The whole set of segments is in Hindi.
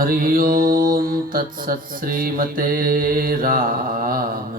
हरि ओम तत्सत् श्रीमते रामचंद्राय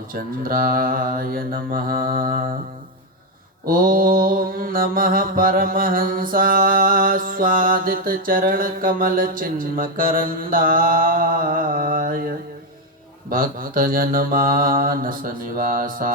नमः। ओम नमः परमहंसास्वादित चरण कमल चिन्मकरंदाय भक्तजन मानस निवासाय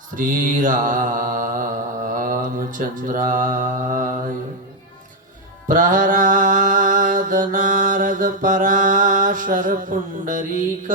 श्री रामचंद्राय प्रहराद नारद पराशर पुंडरीक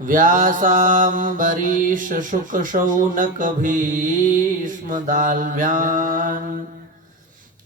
व्यासाम्बरीश शुक शौनक भीष्म दाल्म्यान्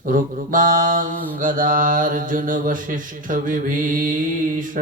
रुक्मांगदार्जुन वशिष्ठ विभीषणादीन्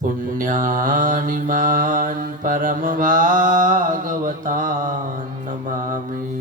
पुण्यानिमान् परम भागवतान् नमामि।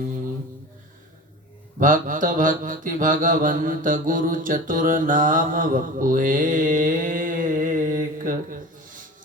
भक्त भक्ति भगवंत गुरु चतुर नाम वपुएक,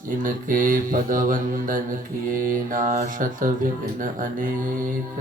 इनके पद वंदन किए नाशत विघ्न अनेक।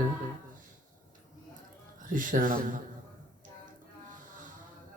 हरिशरणम।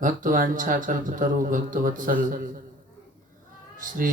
भक्तवांछा कल्पतरु भक्तवत्सल श्री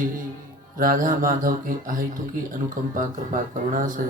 राधा माधव की अहितु की अनुकंपा कृपा करुणा से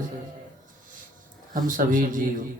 हम सभी जीव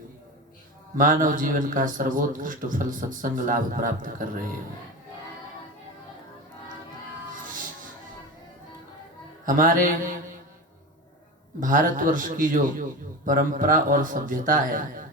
मानव जीवन का सर्वोत्कृष्ट फल सत्संग लाभ प्राप्त कर रहे हैं। हमारे भारतवर्ष की जो परंपरा और सभ्यता है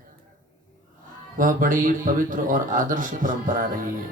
वह बड़ी पवित्र और आदर्श परंपरा रही है।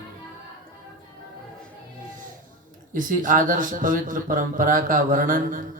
इसी आदर्श पवित्र परंपरा का वर्णन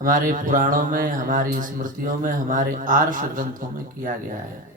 हमारे पुराणों में, हमारी स्मृतियों में, हमारे आर्ष ग्रंथों में किया गया है।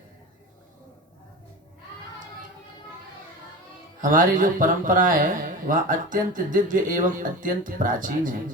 हमारी जो परंपरा है वह अत्यंत दिव्य एवं अत्यंत प्राचीन है।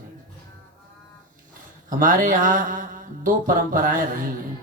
हमारे यहाँ दो परंपराएं रही हैं,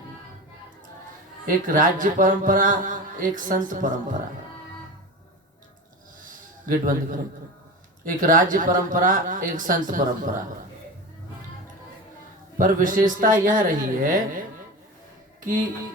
एक राज्य परंपरा, एक संत परंपरा। गेट बंद करो। एक राज्य परंपरा, एक संत परंपरा। पर विशेषता यह रही है कि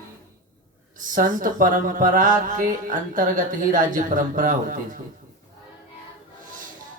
संत परंपरा के अंतर्गत ही राज्य परंपरा होती थी।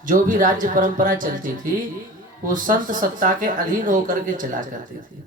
जो भी राज्य परंपरा चलती थी वो संत सत्ता के अधीन होकर के चला करती थी।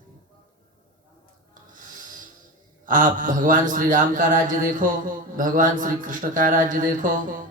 आप भगवान श्री राम का राज्य देखो, भगवान श्री कृष्ण का राज्य देखो,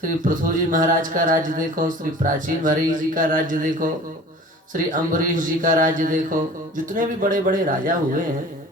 श्री पृथ्वी महाराज का राज्य देखो, श्री प्राचीन भरी जी का राज्य देखो, श्री अम्बरीश जी का राज्य देखो। जितने भी बड़े बड़े राजा हुए हैं,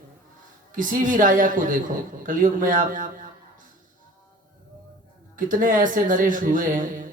किसी भी राजा को देखो, कलयुग में आप कितने ऐसे नरेश हुए हैं।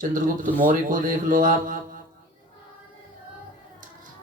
चंद्रगुप्त मौर्य को देख लो आप,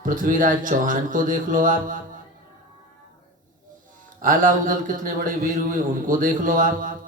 पृथ्वीराज चौहान को देख लो आप, आला उदल कितने बड़े वीर हुए उनको देख लो आप।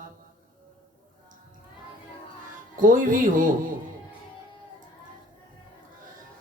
कोई भी हो,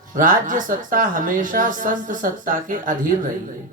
राज्य सत्ता हमेशा संत सत्ता के अधीन रही है।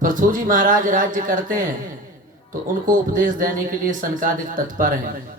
पृथ्वी महाराज राज्य करते हैं तो उनको उपदेश देने के लिए सनकादिक तत्पर हैं।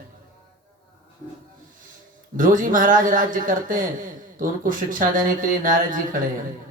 ध्रुव जी महाराज राज्य करते हैं तो उनको शिक्षा देने के लिए नारद जी खड़े हैं।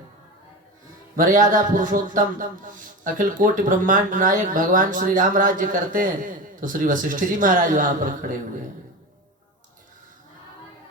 मर्यादा पुरुषोत्तम अखिल कोटि ब्रह्मांड नायक भगवान श्री राम राज्य करते हैं तो श्री वशिष्ठ जी महाराज वहां पर खड़े हुए हैं।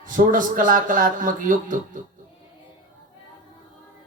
षोडश कला कलात्मक युक्त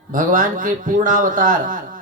भगवान के पूर्णावतार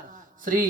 श्री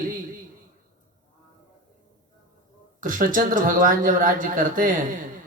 कृष्णचंद्र भगवान जब राज्य करते हैं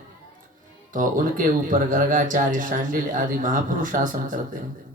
तो उनके ऊपर गर्गाचार्य, शांडिल्य आदि महापुरुष शासन करते हैं।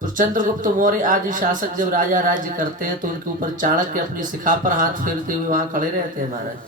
चंद्रगुप्त मौर्य आदि शासक जब राजा राज्य करते हैं तो उनके ऊपर चाणक्य अपनी शिखा पर हाथ फेरते हुए वहां खड़े रहते हैं। महाराज,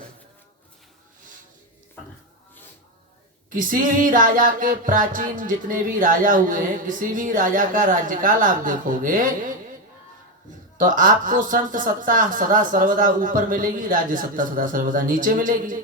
किसी भी राजा के प्राचीन जितने भी राजा हुए हैं, किसी भी राजा का राज्यकाल आप देखोगे तो आपको संत सत्ता सदा सर्वदा ऊपर मिलेगी, राज्य सत्ता सदा सर्वदा नीचे मिलेगी।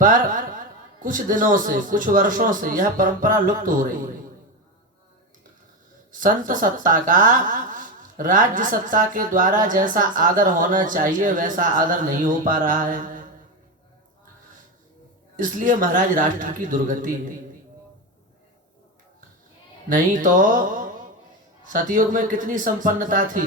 पर कुछ दिनों से, कुछ वर्षों से यह परंपरा लुप्त हो रही है। संत सत्ता का राज्य सत्ता के द्वारा जैसा आदर होना चाहिए वैसा आदर नहीं हो पा रहा है। इसलिए महाराज राष्ट्र की दुर्गति है। नहीं तो सतयुग में कितनी संपन्नता थी,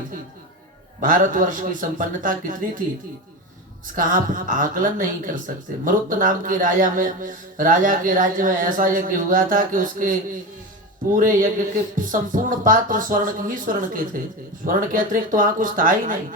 भारतवर्ष की संपन्नता कितनी थी, इसका आप आकलन नहीं कर सकते। मरुत नाम के राजा के राज्य में ऐसा यज्ञ हुआ था कि उसके पूरे यज्ञ के संपूर्ण पात्र स्वर्ण के थे, स्वर्ण के अतिरिक्त तो वहां कुछ था ही नहीं।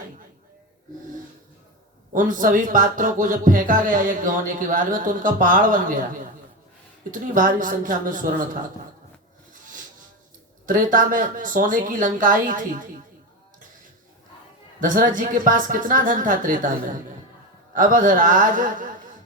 उन सभी पात्रों को जब फेंका गया यज्ञ होने के बाद में तो उनका पहाड़ बन गया, इतनी भारी संख्या में स्वर्ण था। त्रेता में सोने की लंका ही थी। दशरथ जी के पास कितना धन था त्रेता में, अवधराज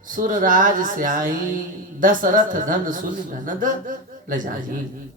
सुरराज स्याही, दशरथ धन सुन ननद लजाही।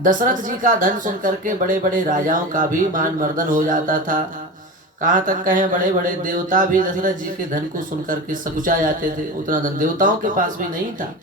दशरथ जी का धन सुन करके बड़े बड़े राजाओं का भी मान मर्दन हो जाता था। कहां तक कहें बड़े बड़े देवता भी दशरथ जी के धन को सुन करके सकुचा जाते थे, उतना धन देवताओं के पास भी नहीं था।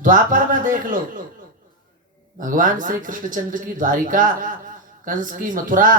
द्वापर में देख लो, भगवान श्री कृष्णचंद्र की द्वारिका, कंस की मथुरा,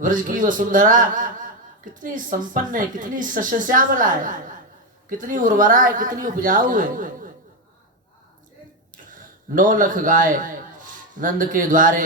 व्रज की वसुंधरा कितनी संपन्न है, कितनी सस्यश्यामला है, कितनी उर्वरा है, कितनी उपजाऊ है। 9 लाख गाय नंद के द्वारे,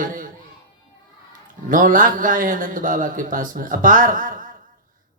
9 लाख गाय हैं नंद बाबा के पास में, अपार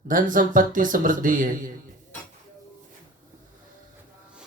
धन संपत्ति समृद्धि है,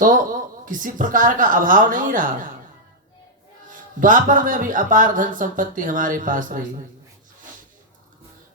तो किसी प्रकार का अभाव नहीं रहा। द्वापर में भी अपार धन संपत्ति हमारे पास रही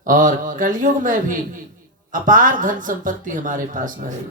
और कलयुग में भी अपार धन संपत्ति हमारे पास में रही।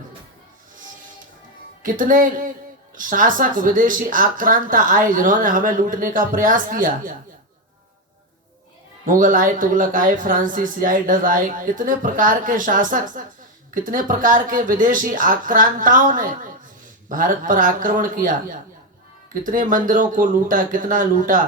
कितने शासक विदेशी आक्रांता आए जिन्होंने हमें लूटने का प्रयास किया, मुगल आए, तुगलक आए, फ्रांसीसी आए, डच आए, कितने प्रकार के शासक, कितने प्रकार के विदेशी आक्रांताओं ने भारत पर आक्रमण किया, कितने मंदिरों को लूटा, कितना लूटा,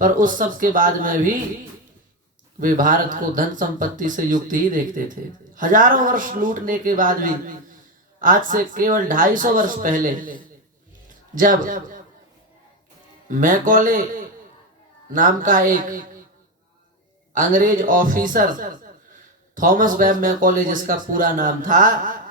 पर उस सब के बाद में भी वे भारत को धन संपत्ति से युक्त ही देखते थे। हजारों वर्ष लूटने के बाद भी आज से केवल 250 वर्ष पहले जब मैकॉले नाम का एक अंग्रेज ऑफिसर, थॉमस वेब मैकॉले जिसका पूरा नाम था,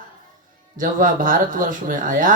जब वह भारतवर्ष में आया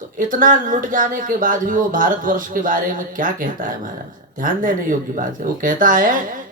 तो इतना लुट जाने के बाद भी वो भारतवर्ष के बारे में क्या कहता है महाराज, ध्यान देने योग्य बात है। वो कहता है,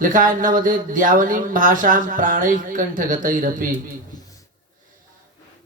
लिखा है, नवदे द्यावनीम भाषाम प्राणैः कंठगतैरपि,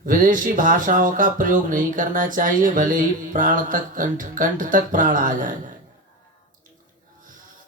विदेशी भाषाओं का प्रयोग नहीं करना चाहिए, भले ही प्राण तक कंठ तक प्राण आ जाए।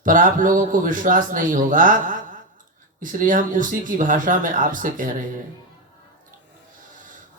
पर आप लोगों को विश्वास नहीं होगा, इसलिए हम उसी की भाषा में आपसे कह रहे हैं।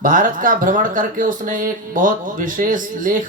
भारत का भ्रमण करके उसने एक बहुत विशेष लेख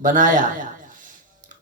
बनाया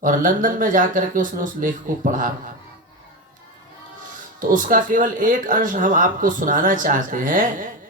और लंदन में जाकर के उसने उस लेख को पढ़ा, तो उसका केवल एक अंश हम आपको सुनाना चाहते हैं।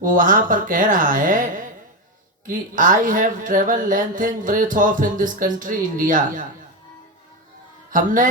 वो वहां पर कह रहा है कि I have travel length and breadth of in this country India. हमने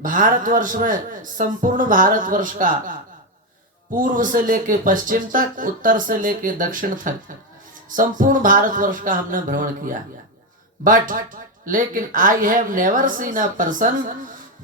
भारतवर्ष में, संपूर्ण भारतवर्ष का पूर्व से लेके पश्चिम तक, उत्तर से लेके दक्षिण तक संपूर्ण भारतवर्ष का हमने भ्रमण किया। बट लेकिन I have never seen a person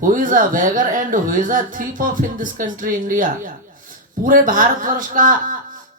who is a beggar and who is a thief of in this country India. पूरे भारतवर्ष का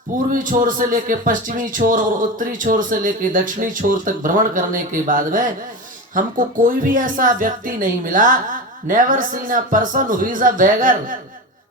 पूर्वी छोर से लेके पश्चिमी छोर और उत्तरी छोर से लेके दक्षिणी छोर तक भ्रमण करने के बाद में हमको कोई भी ऐसा व्यक्ति नहीं मिला, never seen a person who is a beggar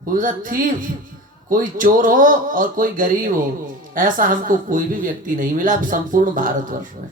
who is a thief, कोई चोर हो और कोई गरीब हो, ऐसा हमको कोई भी व्यक्ति नहीं मिला संपूर्ण भारतवर्ष में।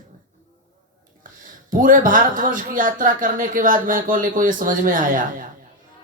पूरे भारतवर्ष की यात्रा करने के बाद मैकॉले को ये समझ में आया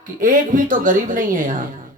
कि एक भी तो गरीब नहीं है यहाँ,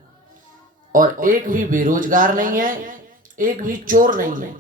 और एक भी बेरोजगार नहीं है, एक भी चोर नहीं है।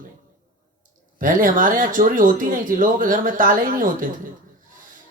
पहले हमारे यहाँ चोरी होती नहीं थी, लोगों के घर में ताले ही नहीं होते थे,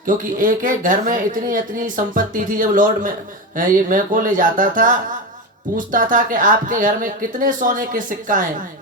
क्योंकि एक एक घर में इतनी इतनी संपत्ति थी। जब लॉर्ड में ये मैकॉले जाता था, पूछता था कि आपके घर में कितने सोने के सिक्का हैं,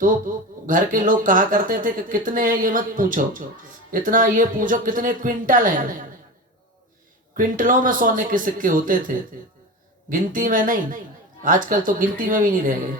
तो घर के लोग कहा करते थे कि कितने हैं ये मत पूछो, इतना ये पूछो कितने क्विंटल हैं। क्विंटलों में सोने के सिक्के होते थे, गिनती में नहीं। आजकल तो गिनती में भी नहीं रह गए,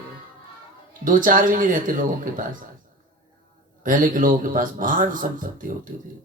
2-4 भी नहीं रहते लोगों के पास। पहले के लोगों के पास महान संपत्ति होती थी।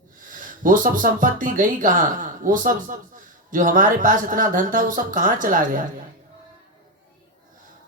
वो सब संपत्ति गई कहाँ? वो सब जो हमारे पास इतना धन था वो सब कहाँ चला गया?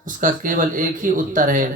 उसका केवल एक ही उत्तर है,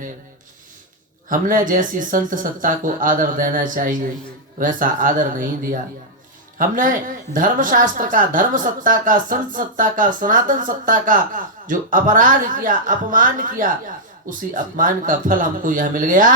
हमने जैसी संत सत्ता को आदर देना चाहिए वैसा आदर नहीं दिया। हमने धर्म शास्त्र का, धर्म सत्ता का, संत सत्ता का, सनातन सत्ता का जो अपराध किया, अपमान किया, उसी अपमान का फल हमको यह मिल गया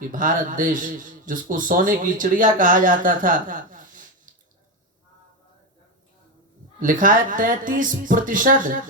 कि भारत देश जिसको सोने की चिड़िया कहा जाता था, लिखा है 33%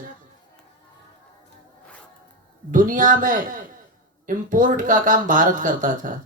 दुनिया में इंपोर्ट का काम भारत करता था।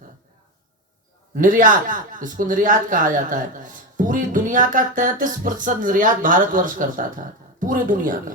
निर्यात, इसको निर्यात कहा जाता है। पूरी दुनिया का 33% निर्यात भारतवर्ष करता था। पूरी दुनिया का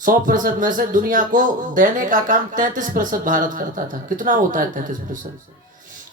100% में से दुनिया को देने का काम 33% भारत करता था। कितना होता है 33%?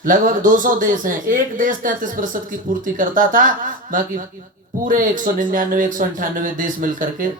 लगभग 200 देश हैं, एक देश 33% की पूर्ति करता था, बाकी पूरे 199 198 देश मिलकर के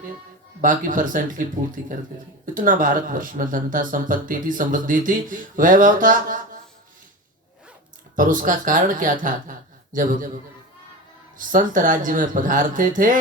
बाकी परसेंट की पूर्ति करते थे। इतना भारतवर्ष में धन था, संपत्ति थी, समृद्धि थी, वैभव था। पर उसका कारण क्या था? जब संत राज्य में पधारते थे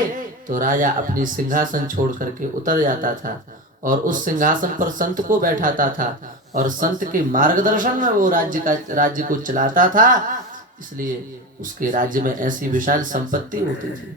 तो राजा अपनी सिंहासन छोड़ करके उतर जाता था और उस सिंहासन पर संत को बैठाता था और संत के मार्गदर्शन में वो राज्य को चलाता था। इसलिए उसके राज्य में ऐसी विशाल संपत्ति होती थी।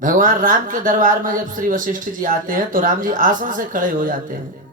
भगवान राम के दरबार में जब श्री वशिष्ठ जी आते हैं तो राम जी आसन से खड़े हो जाते हैं।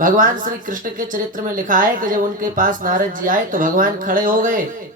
भगवान श्री कृष्ण के चरित्र में लिखा है कि जब उनके पास नारद जी आए तो भगवान खड़े हो गए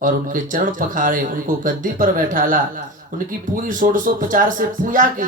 और उनके चरण पखारे, उनको गद्दी पर बैठाला, उनकी पूरी 1650 से पूजा की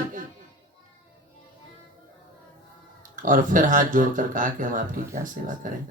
और फिर हाथ जोड़कर कहा कि हम आपकी क्या सेवा करें।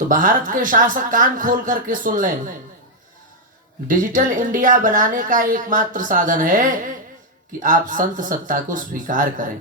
तो भारत के शासक कान खोल करके सुन लें, डिजिटल इंडिया बनाने का एकमात्र साधन है कि आप संत सत्ता को स्वीकार करें।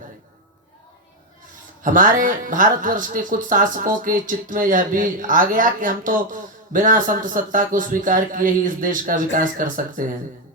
हमारे भारतवर्ष के कुछ शासकों के चित्त में यह भी आ गया कि हम तो बिना संत सत्ता को स्वीकार किए ही इस देश का विकास कर सकते हैं।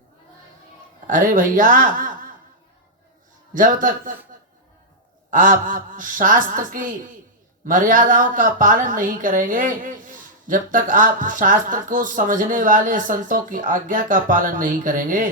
अरे भैया, जब तक आप शास्त्र की मर्यादाओं का पालन नहीं करेंगे, जब तक आप शास्त्र को समझने वाले संतों की आज्ञा का पालन नहीं करेंगे,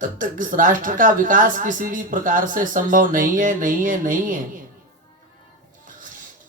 तब तक इस राष्ट्र का विकास किसी भी प्रकार से संभव नहीं है, नहीं है, नहीं है।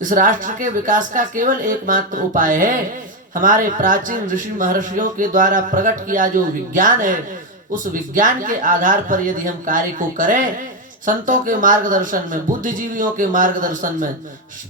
इस राष्ट्र के विकास का केवल एकमात्र उपाय है हमारे प्राचीन ऋषि महर्षियों के द्वारा प्रकट किया जो विज्ञान है, उस विज्ञान के आधार पर यदि हम कार्य को करें, संतों के मार्गदर्शन में, बुद्धिजीवियों के मार्गदर्शन में।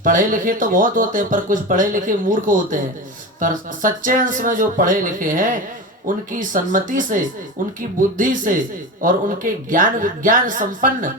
पढ़े लिखे तो बहुत होते हैं, पर कुछ पढ़े लिखे मूर्ख होते हैं, पर सच्चे अंश में जो पढ़े लिखे हैं उनकी सम्मति से, उनकी बुद्धि से और उनके ज्ञान विज्ञान संपन्न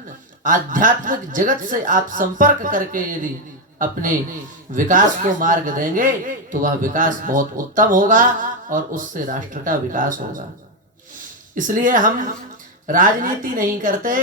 आध्यात्मिक जगत से आप संपर्क करके यदि अपने विकास को मार्ग देंगे तो वह विकास बहुत उत्तम होगा और उससे राष्ट्र का विकास होगा। इसलिए हम राजनीति नहीं करते,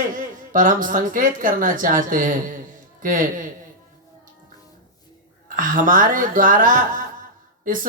पर हम संकेत करना चाहते हैं कि हमारे द्वारा इस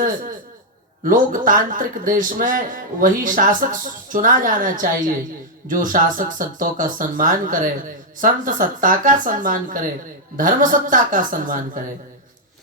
लोकतांत्रिक देश में वही शासक चुना जाना चाहिए जो शासक सत्ता का सम्मान करे, संत सत्ता का सम्मान करे, धर्म सत्ता का सम्मान करे।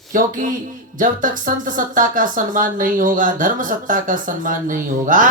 क्योंकि जब तक संत सत्ता का सम्मान नहीं होगा, धर्म सत्ता का सम्मान नहीं होगा,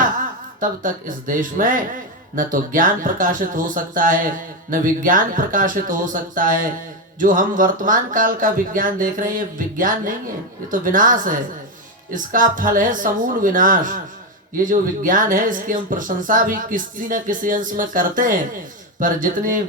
तब तक इस देश में न तो ज्ञान प्रकाशित हो सकता है, न विज्ञान प्रकाशित हो सकता है। जो हम वर्तमान काल का विज्ञान देख रहे हैं, ये विज्ञान नहीं है, ये तो विनाश है। इसका फल है समूल विनाश। ये जो विज्ञान है इसकी हम प्रशंसा भी किसी न किसी अंश में करते हैं, पर जितनी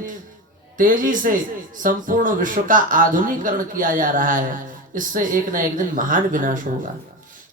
तेजी से संपूर्ण विश्व का आधुनिकीकरण किया जा रहा है, इससे एक न एक दिन महान विनाश होगा।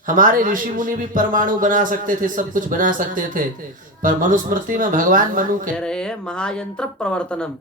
हमारे ऋषि मुनि भी परमाणु बना सकते थे, सब कुछ बना सकते थे, पर मनुस्मृति में भगवान मनु कह रहे हैं महायंत्र प्रवर्तनम,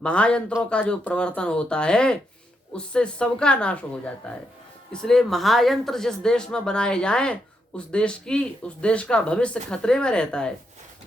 महायंत्रों का जो प्रवर्तन होता है उससे सबका नाश हो जाता है। इसलिए महायंत्र जिस देश में बनाए जाएं, उस देश का भविष्य खतरे में रहता है।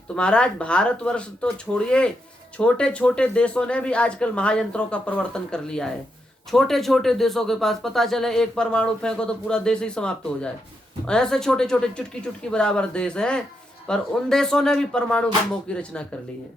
तो महाराज, भारतवर्ष तो छोड़िए, छोटे छोटे देशों ने भी आजकल महायंत्रों का प्रवर्तन कर लिया है। छोटे छोटे देशों के पास पता चले एक परमाणु फेंको तो पूरा देश ही समाप्त हो जाए। ऐसे छोटे छोटे चुटकी चुटकी बराबर देश हैं, पर उन देशों ने भी परमाणु बमों की रचना कर ली है।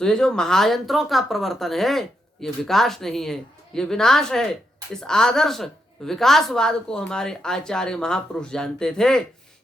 तो ये जो महायंत्रों का प्रवर्तन है, ये विकास नहीं है, ये विनाश है। इस आदर्श विकासवाद को हमारे आचार्य महापुरुष जानते थे,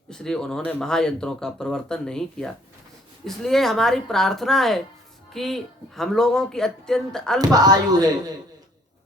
इसलिए उन्होंने महायंत्रों का प्रवर्तन नहीं किया। इसलिए हमारी प्रार्थना है कि हम लोगों की अत्यंत अल्प आयु है,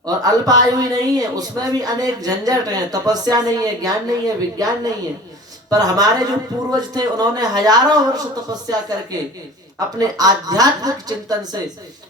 और अल्प आयु ही नहीं है, उसमें भी अनेक झंझट हैं, तपस्या नहीं है, ज्ञान नहीं है, विज्ञान नहीं है। पर हमारे जो पूर्वज थे उन्होंने हजारों वर्ष तपस्या करके अपने आध्यात्मिक चिंतन से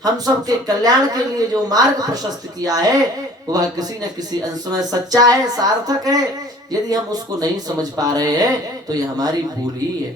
हम सब के कल्याण के लिए जो मार्ग प्रशस्त किया है वह किसी न किसी अंश में सच्चा है, सार्थक है। यदि हम उसको नहीं समझ पा रहे हैं तो यह हमारी भूल ही है।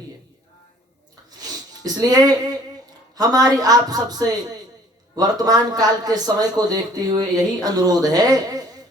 इसलिए हमारी आप सबसे वर्तमान काल के समय को देखते हुए यही अनुरोध है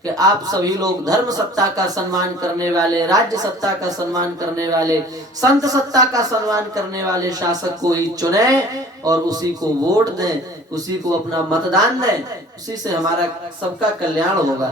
कि आप सभी लोग धर्म सत्ता का सम्मान करने वाले, राज्य सत्ता का सम्मान करने वाले, संत सत्ता का सम्मान करने वाले शासक को ही चुने और उसी को वोट दें, उसी को अपना मतदान दें। उसी से हमारा सबका कल्याण होगा।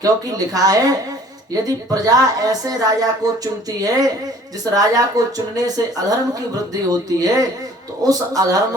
क्योंकि लिखा है, यदि प्रजा ऐसे राजा को चुनती है जिस राजा को चुनने से अधर्म की वृद्धि होती है, तो उस अधर्म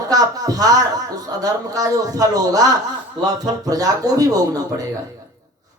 का जो फल होगा वह फल प्रजा को भी भोगना पड़ेगा,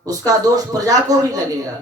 उसका दोष प्रजा को भी लगेगा।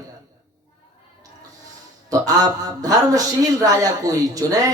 तो आप धर्मशील राजा को ही चुने,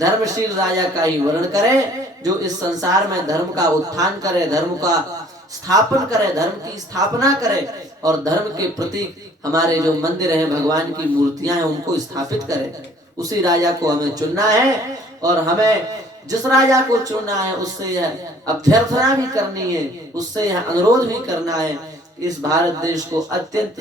धर्मशील राजा का ही वर्ण करें, जो इस संसार में धर्म का उत्थान करे, धर्म का स्थापन करे, धर्म की स्थापना करे, और धर्म के प्रतीक हमारे जो मंदिर हैं, भगवान की मूर्तियां हैं, उनको स्थापित करें। उसी राजा को हमें चुनना है, और हमें जिस राजा को चुनना है उससे यह अभ्यर्थना भी करनी है, उससे यह अनुरोध भी करना है, इस भारत देश को अत्यंत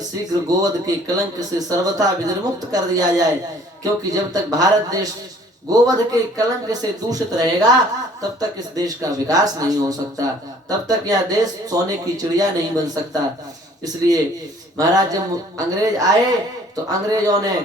शीघ्र गोवध के कलंक से सर्वथा विनिर्मुक्त कर दिया जाए। क्योंकि जब तक भारत देश गोवध के कलंक से दूषित रहेगा तब तक इस देश का विकास नहीं हो सकता, तब तक यह देश सोने की चिड़िया नहीं बन सकता। इसलिए महाराज जब अंग्रेज आए तो अंग्रेजों ने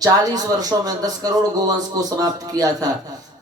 40 वर्षों में 10 करोड़ गोवंश को समाप्त किया था।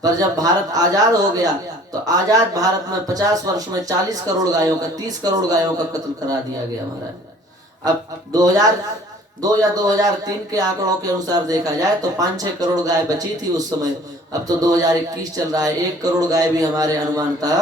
पर जब भारत आजाद हो गया तो आजाद भारत में 50 वर्ष में 40 करोड़ गायों का, 30 करोड़ गायों का कत्ल करा दिया गया महाराज। अब 2002 या 2003 के आंकड़ों के अनुसार देखा जाए तो 5-6 करोड़ गाय बची थी उस समय। अब तो 2021 चल रहा है, 1 करोड़ गाय भी हमारे अनुमान था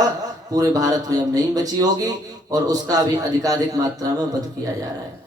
पूरे भारत में अब नहीं बची होगी, और उसका भी अधिकाधिक मात्रा में वध किया जा रहा है।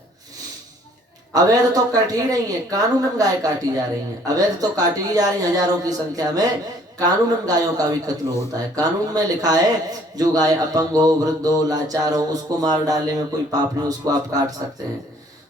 अवैध तो कट ही नहीं है, कानूनन गाय काटी जा रही है, अवैध तो काटी ही जा रही है हजारों की संख्या में, कानूनन गायों का भी कत्ल होता है। कानून में लिखा है जो गाय अपंग हो, वृद्ध हो, लाचार हो, उसको मार डालने में कोई पाप नहीं, उसको आप काट सकते हैं।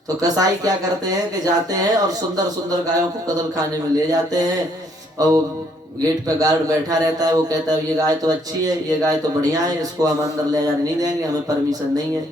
तो कसाई क्या करते हैं कि जाते हैं और सुंदर सुंदर गायों को कत्ल खाने में ले जाते हैं, और गेट पे गार्ड बैठा रहता है, वो कहता है ये गाय तो अच्छी है, ये गाय तो बढ़िया है, इसको हम अंदर ले जाने नहीं देंगे, हमें परमिशन नहीं है।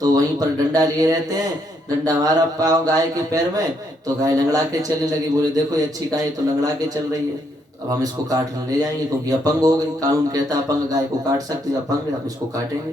तो वहीं पर डंडा लिए रहते हैं, डंडा मारा पाँव गाय के पैर में तो गाय लंगड़ा के चलने लगी। बोले देखो ये अच्छी गाय तो लंगड़ा के चल रही है, अब हम इसको काटने ले जाएंगे क्योंकि अपंग हो गई। कानून कहता है अपंग गाय को काट सकते हैं, अपंग है, हम इसको काटेंगे।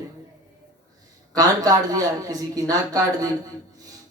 कान काट दिया, किसी की नाक काट दी,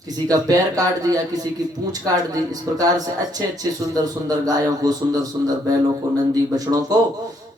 किसी का पैर काट दिया, किसी की पूंछ काट दी। इस प्रकार से अच्छे अच्छे सुंदर सुंदर गायों को, सुंदर सुंदर बैलों को, नंदी बछड़ों को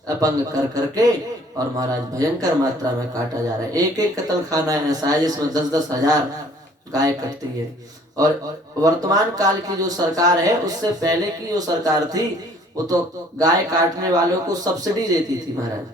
अपंग कर करके और महाराज भयंकर मात्रा में काटा जा रहा है। एक एक कत्ल खाना ऐसा है जिसमें 10-10 हजार गाय कटती है। और वर्तमान काल की जो सरकार है उससे पहले की जो सरकार थी वो तो गाय काटने वालों को सब्सिडी देती थी। महाराज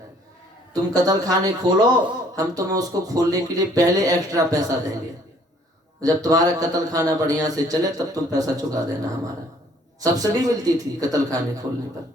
तुम कत्ल खाने खोलो, हम तुम्हें उसको खोलने के लिए पहले एक्स्ट्रा पैसा देंगे, जब तुम्हारा कत्ल खाना बढ़िया से चले तब तुम पैसा चुका देना। हमारा सब्सिडी मिलती थी कत्ल खाने खोलने पर।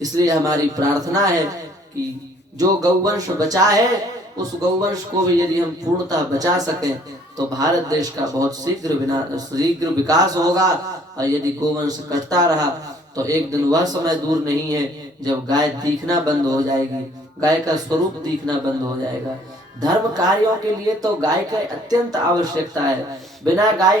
इसलिए हमारी प्रार्थना है कि जो गौवंश बचा है उस गौवंश को भी यदि हम पूर्णतः बचा सकें तो भारत देश का बहुत शीघ्र विकास होगा। और यदि गौवंश कटता रहा तो एक दिन वह समय दूर नहीं है जब गाय दिखना बंद हो जाएगी, गाय का स्वरूप दिखना बंद हो जाएगा। धर्म कार्यों के लिए तो गाय की अत्यंत आवश्यकता है। बिना गाय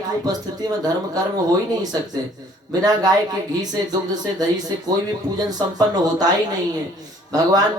की उपस्थिति में धर्म कर्म हो ही नहीं सकते। बिना गाय के घी से, दुग्ध से, दही से कोई भी पूजन संपन्न होता ही नहीं है। भगवान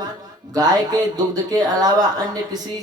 गाय के दुग्ध के अलावा अन्य किसी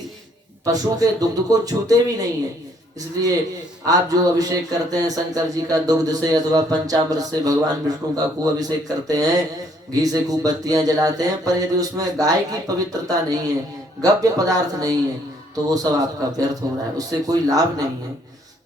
पशु के दुग्ध को छूते भी नहीं है। इसलिए आप जो अभिषेक करते हैं शंकर जी का दुग्ध से अथवा पंचामृत से, भगवान विष्णु का खूब अभिषेक करते हैं, घी से खूब बत्तियां जलाते हैं, पर यदि उसमें गाय की पवित्रता नहीं है, गव्य पदार्थ नहीं है, तो वो सब आपका व्यर्थ हो रहा है, उससे कोई लाभ नहीं है।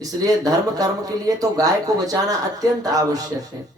इसलिए धर्म कर्म के लिए तो गाय को बचाना अत्यंत आवश्यक है।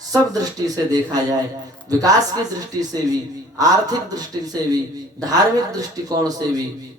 सब दृष्टि से देखा जाए, विकास की दृष्टि से भी, आर्थिक दृष्टि से भी, धार्मिक दृष्टिकोण से भी,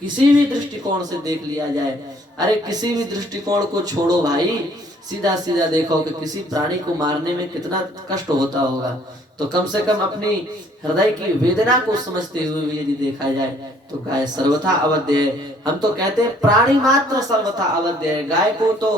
किसी भी दृष्टिकोण से देख लिया जाए। अरे किसी भी दृष्टिकोण को छोड़ो भाई, सीधा सीधा देखो कि किसी प्राणी को मारने में कितना कष्ट होता होगा, तो कम से कम अपनी हृदय की वेदना को समझते हुए भी यदि देखा जाए तो गाय सर्वथा अवध्य है। हम तो कहते हैं प्राणी मात्र सर्वथा अवध्य है। गाय को तो,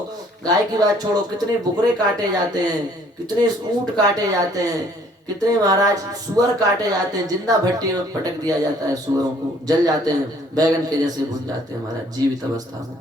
गाय की बात छोड़ो, कितने बुकरे काटे जाते हैं, कितने ऊंट काटे जाते हैं, कितने महाराज सुअर काटे जाते हैं, जिंदा भट्टी में पटक दिया जाता है, सुअरों को जल जाते हैं, बैगन के जैसे भून जाते हैं महाराज जीवित अवस्था में।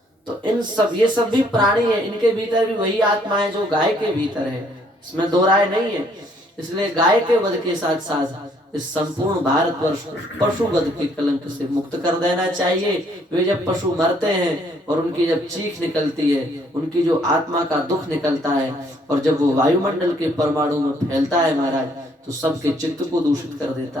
तो इन सब, ये सब भी प्राणी है, इनके भीतर भी वही आत्मा है जो गाय के भीतर है, इसमें दो राय नहीं है। इसलिए गाय के वध के साथ साथ इस संपूर्ण भारतवर्ष को पशु वध के कलंक से मुक्त कर देना चाहिए। वे जब पशु मरते हैं और उनकी जब चीख निकलती है, उनकी जो आत्मा का दुख निकलता है, और जब वो वायुमंडल के परमाणु में फैलता है महाराज, तो सबके चित्त को दूषित कर देता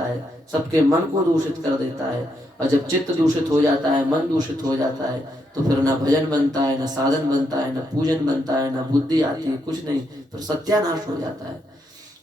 है, सबके मन को दूषित कर देता है। और जब चित्त दूषित हो जाता है, मन दूषित हो जाता है, तो फिर ना भजन बनता है, ना साधन बनता है, ना पूजन बनता है, ना बुद्धि आती है, कुछ नहीं, फिर सत्यानाश हो जाता है।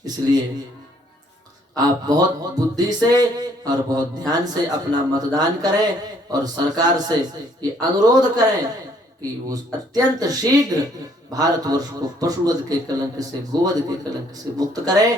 इसलिए आप बहुत बुद्धि से और बहुत ध्यान से अपना मतदान करें और सरकार से ये अनुरोध करें कि वो अत्यंत शीघ्र भारतवर्ष को पशुवध के कलंक से, गोवध के कलंक से मुक्त करे।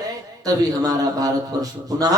तभी हमारा भारतवर्ष पुनः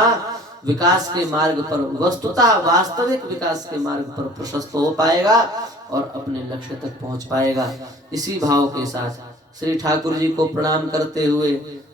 विकास के मार्ग पर, वस्तुतः वास्तविक विकास के मार्ग पर प्रशस्त हो पाएगा और अपने लक्ष्य तक पहुंच पाएगा। इसी भाव के साथ श्री ठाकुर जी को प्रणाम करते हुए,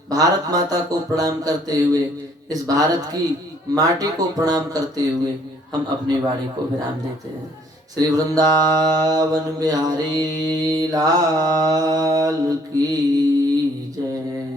भारत माता को प्रणाम करते हुए, इस भारत की माटी को प्रणाम करते हुए हम अपनी वाणी को विराम देते हैं। श्री वृंदावन बिहारी लाल की जय।